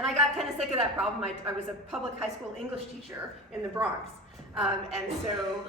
And I got kind of sick of that problem. I was a public high school English teacher in the Bronx. And so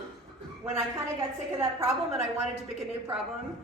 when I kind of got sick of that problem and I wanted to pick a new problem,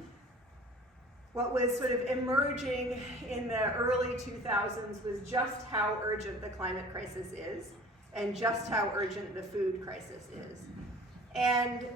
what was sort of emerging in the early 2000s was just how urgent the climate crisis is and just how urgent the food crisis is. And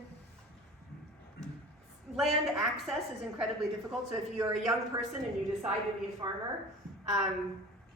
land access is incredibly difficult. So if you're a young person and you decide to be a farmer,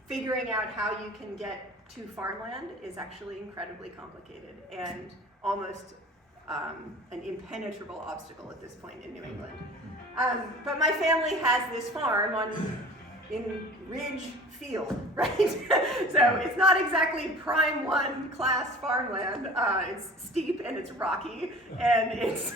figuring out how you can get to farmland is actually incredibly complicated and almost an impenetrable obstacle at this point in New England. But my family has this farm in Ridgefield, right? So it's not exactly prime one class farmland. It's steep and it's rocky and it's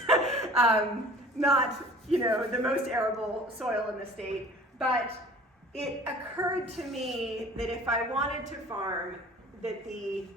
not, the most arable soil in the state. But it occurred to me that if I wanted to farm, that the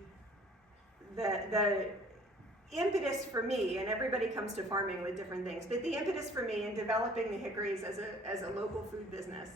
impetus for me, and everybody comes to farming with different things, but the impetus for me in developing the Hickories as a local food business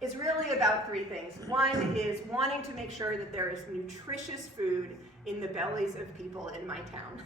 is really about three things. One is wanting to make sure that there is nutritious food in the bellies of people in my town.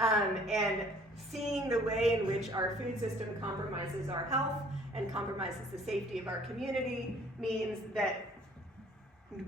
And seeing the way in which our food system compromises our health and compromises the safety of our community means that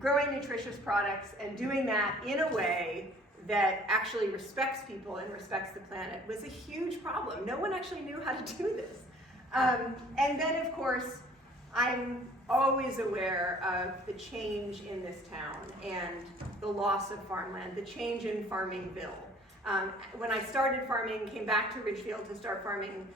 growing nutritious products and doing that in a way that actually respects people and respects the planet was a huge problem. No one actually knew how to do this. And then, of course, I'm always aware of the change in this town and the loss of farmland, the change in Farmingville. When I started farming, came back to Ridgefield to start farming,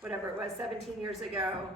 whatever it was, 17 years ago,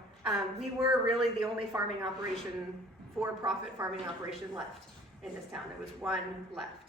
we were really the only farming operation, for-profit farming operation left in this town. There was one left.